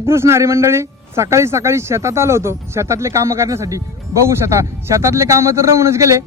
कृष्ण हरी मंडळी, सकाळी सकाळी शेतात आलो होतो शेतातले काम करण्यासाठी. बघू शकता शेतातले काम तर राहूनच गेले,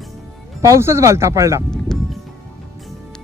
पाऊसच भालता पडला.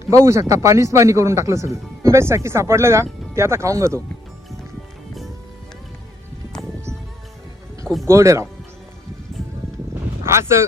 बघू शकता पाणीच पाणी करून टाकलं सगळं. आंब्याची शाकी सापडलं का ते आता खाऊन घेतो. खूप गोड आहे राव. असं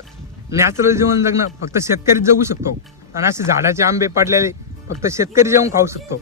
नॅचरल जीवन जगणं फक्त शेतकरी जगू शकतो, आणि असे झाडाचे आंबे पडलेले फक्त शेतकरी जाऊन खाऊ शकतो,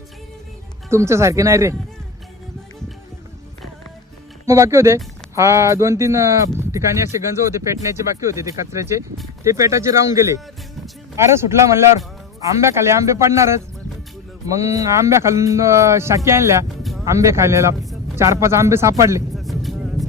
तुमच्यासारखे नाही रे. मग बाकी होते हा 2-3 ठिकाणी असे गंज होते पेटण्याचे बाकी होते, ते कचऱ्याचे ते पेटाचे राहून गेले. वारा सुटला म्हणल्यावर आंब्या खाली आंबे पडणारच. मग आंब्या खालून शाकी आणल्या आंबे खायला. 4-5 आंबे सापडले.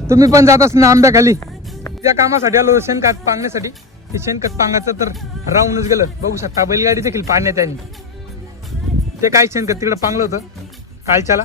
तुम्ही पण जात असणार आंब्या खाली. त्या कामासाठी आलो शेणखत पांगण्यासाठी. ते शेणखत पांगाचं तर राहूनच गेलं. बघू शकता बैलगाडी देखील पाण्यात आली. ते काय शेणखत तिकडे पांगलं होतं कालच्याला,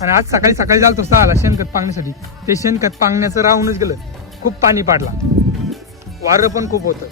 आणि आज सकाळी सकाळी जालतो सहाला शेणखत पांगण्यासाठी. ते शेणखत पांगण्याचं राहूनच गेलं. खूप पाणी पाडला, वारं पण खूप होतं.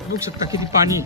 बघू शकता किती पाणी.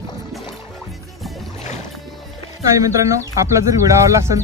काही मित्रांनो, आपला जर व्हिडिओ आवडला असेल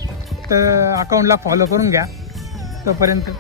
तर अकाउंटला फॉलो करून घ्या. तोपर्यंत